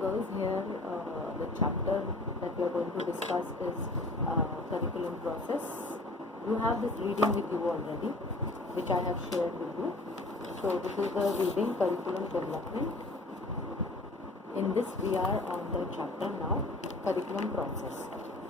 girls, here the chapter that we are going to discuss is curriculum process. You have this reading with you already, which I have shared with you. So this is the reading curriculum development. In this we are on the chapter now, curriculum process.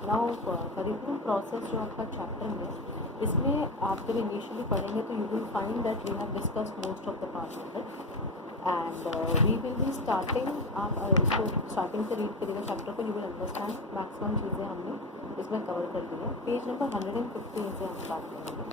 Now curriculum process जो आपका chapter है, इसमें आप जब initially पढ़ेंगे तो you will find that we have discussed most of the parts of it. And we will be starting, आप इसको स्टार्टिंग से रीड करिएगा चैप्टर को, यू विल अंडरस्टैंड मैक्सिमम चीज़ें हमने इसमें कवर कर ली है. पेज नंबर 115 से हम स्टार्ट करेंगे.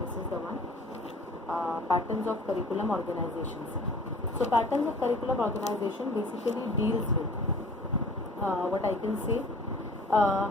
This is the one, patterns of curriculum organization. So patterns of curriculum organization basically deals with what I can say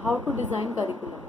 how to design curriculum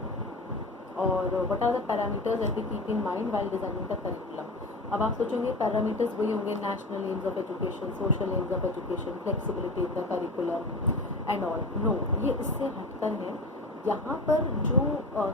और what are the parameters that we keep in mind while designing the curriculum. अब आप सोचेंगे parameters वही होंगे, national aims of education, social aims of education, flexibility in the curriculum and all. No, ये इससे हटकर है. यहाँ पर जो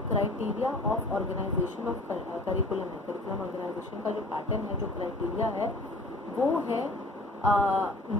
criteria of organisation of curriculum है, करिकुलम ऑर्गेनाइजेशन का जो पैटर्न है, जो क्राइटेरिया है, वो है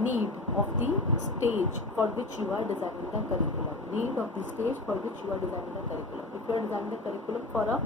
need of the stage for which you are designing the curriculum. Need of the stage for which you are designing the curriculum. If you are designing the curriculum for a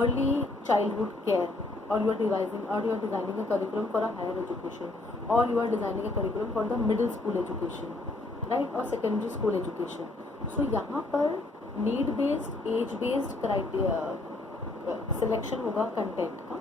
early childhood care, or you are designing a curriculum for a higher education, or you are designing a curriculum for the middle school education, right, or secondary school education. So यहाँ पर need based, age based criteria selection होगा content का,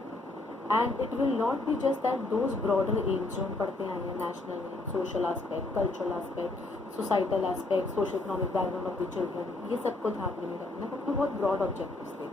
and it will not be just that those broader aims जो हम पढ़ते आए हैं, national aim, social aspect, cultural aspect, societal aspect, socio economic background of the children, ये सबको ध्यान में रखना, क्योंकि बहुत broad objectives थे.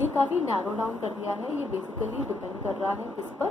ये काफ़ी नैरो डाउन कर दिया है. ये बेसिकली डिपेंड कर रहा है किस पर,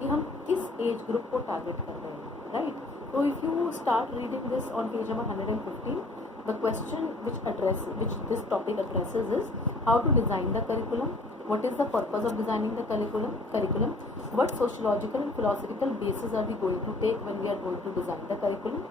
कि हम किस एज ग्रुप को टारगेट कर रहे हैं, राइट. तो if you start reading this on page number 115, the question which this topic addresses is how to design the curriculum, what is the purpose of designing the curriculum, what sociological and philosophical bases are we going to take when we are going to design the curriculum,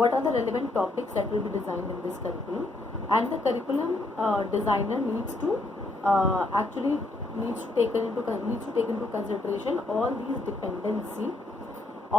what are the relevant topics that will be designed in this curriculum, and the curriculum designer needs to take into consideration all these dependency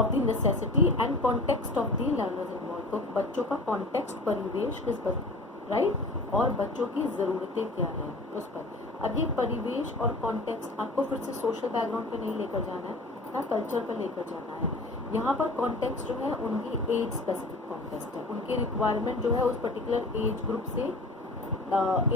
of the necessity and context of the learners involved. तो बच्चों का context, परिवेश किस पर, right, और बच्चों की ज़रूरतें क्या हैं उस पर. अब ये परिवेश और कॉन्टेक्स्ट आपको फिर से सोशल बैकग्राउंड पे नहीं लेकर जाना है, ना कल्चर पर लेकर जाना है. यहाँ पर कॉन्टेक्स्ट जो है उनकी एज स्पेसिफिक कॉन्टेक्स्ट है, उनकी रिक्वायरमेंट जो है उस पर्टिकुलर एज ग्रुप से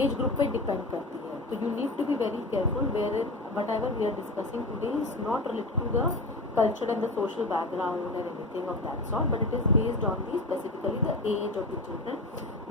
एज ग्रुप पे डिपेंड करती है. तो you need to be very careful where whatever we are discussing today is not related to the culture and the social background and anything of that sort, but it is based on the specifically the age of the children,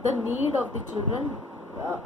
the need of the children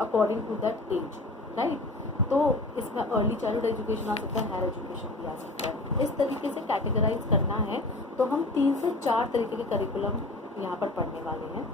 according to that age, right. तो इसमें early childhood education आ सकता है, higher education भी आ सकता है. इस तरीके से कैटेगराइज करना है तो हम 3 से 4 तरीके के करिकुलम यहाँ पर पढ़ने वाले हैं.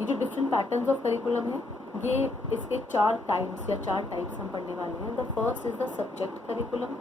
ये जो डिफरेंट पैटर्न्स ऑफ करिकुलम है, ये इसके 4 टाइप्स हम पढ़ने वाले हैं. The first is the subject curriculum,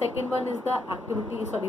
second one is the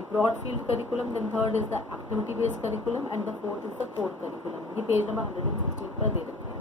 broad field curriculum, then third is the activity based curriculum, and the fourth is the core curriculum. ये page number 116 पर दे रखा है.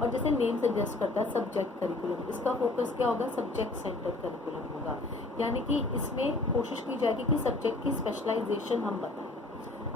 और जैसे नेम सजेस्ट करता है subject curriculum, इसका focus क्या होगा, सब्जेक्ट सेंटर्ड करिकुलम होगा. यानी कि इसमें कोशिश की जाएगी कि सब्जेक्ट की स्पेशलाइजेशन हम बताएं.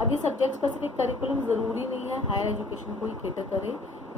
अब ये सब्जेक्ट स्पेसिफिक करिकुलम ज़रूरी नहीं है हायर एजुकेशन को ही केटर करे,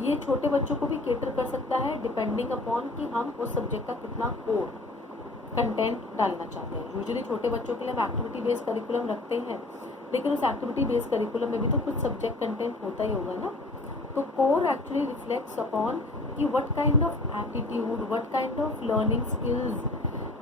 ये छोटे बच्चों को भी केटर कर सकता है डिपेंडिंग अपॉन कि हम उस सब्जेक्ट का कितना कोर कंटेंट डालना चाहते हैं. यूजुअली छोटे बच्चों के लिए हम एक्टिविटी बेस्ड करिकुलम रखते हैं, लेकिन उस एक्टिविटी बेस्ड करिकुलम में भी तो कुछ सब्जेक्ट कंटेंट होता ही होगा ना. तो कोर एक्चुअली रिफ्लेक्ट्स अपॉन कि what kind of attitude, what kind of learning skills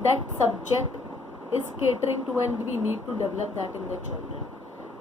that subject is catering to and we need to develop that in the children,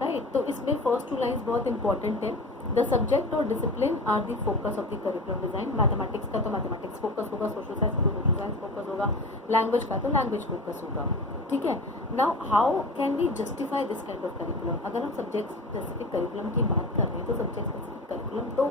right. तो इसमें फर्स्ट 2 लाइन्स बहुत important है. The subject और discipline are the focus of the curriculum design. Mathematics का तो mathematics focus होगा, social science का तो सोशल साइंस फोकस होगा, लैंग्वेज का तो लैंग्वेज फोकस होगा, ठीक है. Now how can we justify this kind of curriculum. अगर हम सब्जेक्ट स्पेसिफिक करिकुलम की बात कर रहे हैं तो सब्जेक्ट स्पेसिफिक करिकुलम तो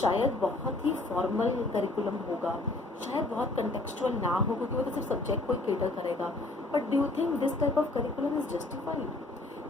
शायद बहुत ही फॉर्मल करिकुलम होगा, शायद बहुत कंटेक्चुअल ना हो, क्योंकि वो तो सिर्फ सब्जेक्ट को ही केटर करेगा. But do you think this type of curriculum is justified?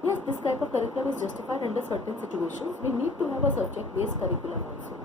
Yes, this type of curriculum is justified under certain situations. We need to have a subject-based curriculum also.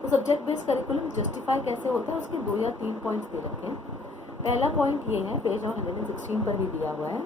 तो subject-based curriculum justify कैसे होता है, उसके 2 या 3 points दे रखे हैं. पहला point ये है, पेज नंबर 116 पर भी दिया हुआ है.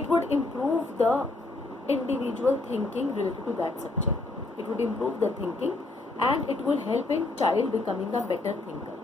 It would improve the individual thinking related to that subject. It would improve the thinking and it will help in child becoming a better thinker.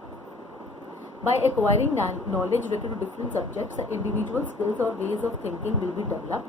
By acquiring knowledge related to different subjects, the individual skills or ways of thinking will be developed.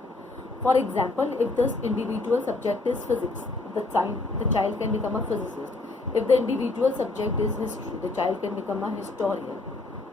For example, if this individual subject is physics, the child can become a physicist. If the individual subject is history, the child can become a historian.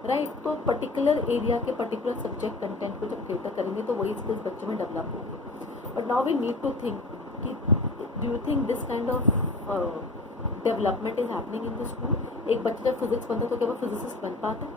Right तो particular area के particular subject content को जब cater करेंगे तो वही skills बच्चे में develop होंगे. But now we need to think कि do you think this kind of development is happening in the school. एक बच्चा जब फिजिक्स बनता है तो क्या वो फिजिसिस्ट बन पाता है?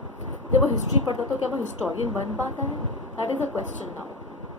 जब वो हिस्ट्री पढ़ता है तो क्या वो हिस्टोरियन बन पाता है? That is a question now.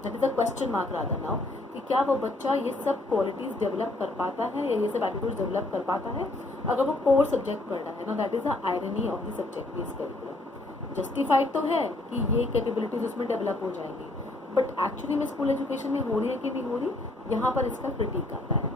That is a question mark rather now कि क्या वो बच्चा ये सब क्वालिटीज़ डेवलप कर पाता है या ये सब एटीट्यूड्स डेवलप कर पाता है अगर वो कोर सब्जेक्ट पढ़ रहा है ना. That is the irony of the subject based curriculum. Justified तो है कि ये कैपेबिलिटीज उसमें डेवलप हो जाएंगी, बट एक्चुअली में स्कूल एजुकेशन में हो रही है कि नहीं हो रही, यहाँ पर इसका क्रिटिक आता है.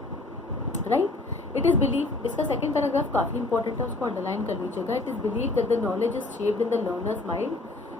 राइट. इट इज़ बिलीव, इसका सेकंड पैराग्राफ काफ़ी इंपॉर्टेंट है, उसको अंडरलाइन कर लीजिएगा. It is believe that the knowledge is shaped in the learners mind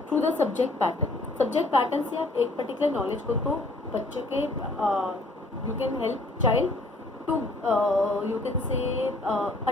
through the subject pattern. Subject pattern से आप एक पर्टिकुलर नॉलेज को तो बच्चे के you can help child to you can say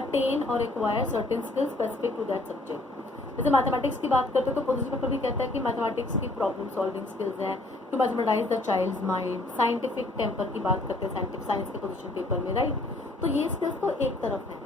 attain और acquire certain skills specific to that subject. जैसे mathematics की बात करते हैं तो पोजीशन पेपर भी कहता है कि मैथमेटिक्स की प्रॉब्लम सॉल्विंग स्किल्स है to mathematise the child's mind. Scientific temper की बात करते हैं साइंस के पोजीशन पेपर में. राइट. तो ये स्किल्स तो एक तरफ हैं,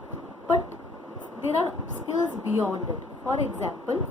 but there are skills beyond it. For example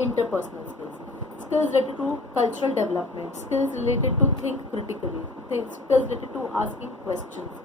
interpersonal skills, skills related to cultural development, skills related to think critically, skills related to asking questions,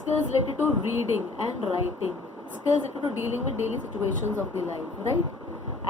skills related to reading and writing, skills related to dealing with daily situations of the life, right?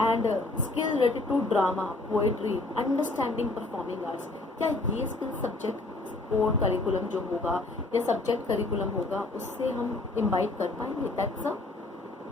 And skill related to drama, poetry, understanding performing arts. क्या ये skill subject और curriculum जो होगा या subject curriculum होगा उससे हम imbibe कर पाएंगे? That's a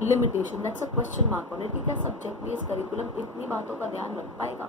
limitation, that's a question mark on it. कि क्या सब्जेक्ट बेस्ड करिकुलम इतनी बातों का ध्यान रख पाएगा?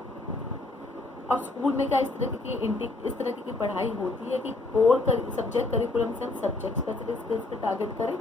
और स्कूल में क्या इस तरह की पढ़ाई होती है कि कोर सब्जेक्ट करिकुलम से हम सब्जेक्ट स्पेसिफिक स्किल्स को टारगेट करें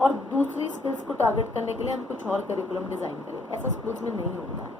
और दूसरी स्किल्स को टारगेट करने के लिए हम कुछ और करिकुलम डिज़ाइन करें? ऐसा स्कूल्स में नहीं होता है.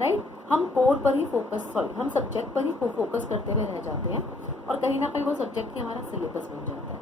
राइट. हम कोर पर ही हम सब्जेक्ट पर ही फोकस करते हुए रह जाते हैं और कहीं ना कहीं वो सब्जेक्ट ही हमारा सिलेबस बन जाता है.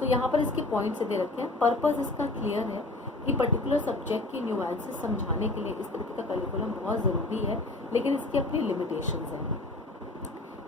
तो यहाँ पर इसके पॉइंट्स दे रखे हैं. पर्पस इसका क्लियर है कि पर्टिकुलर सब्जेक्ट की न्यूएंसेस समझाने के लिए इस तरीके का करिकुलम बहुत ज़रूरी है, लेकिन इसकी अपनी लिमिटेशंस हैं.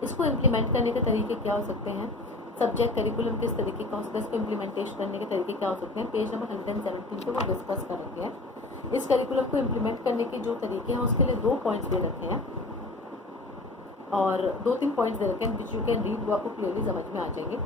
इसको इम्प्लीमेंट करने के तरीके क्या हो सकते हैं? सब्जेक्ट करिकुलम किस तरीके का हो सकता है, इसको इम्प्लीमेंटेशन करने के तरीके क्या हो सकते हैं? पेज नंबर 117 पे वो डिस्कस कर रखे हैं. इस करिकुलम को इम्प्लीमेंट करने के जो तरीके हैं उसके लिए 2 पॉइंट्स दे रखे हैं और 2-3 पॉइंट्स दे रखे हैं विच यू कैन रीड, वो आपको क्लियरली समझ में आ जाएंगे.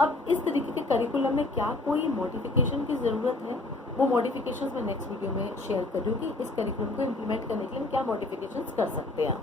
अब इस तरीके के करिकुलम में क्या कोई मॉडिफिकेशन की ज़रूरत है? वो मॉडिफिकेशंस मैं नेक्स्ट वीडियो में शेयर कर रही हूँ कि इस करिकुलम को इम्प्लीमेंट करने के लिए हम क्या मॉडिफिकेशंस कर सकते हैं.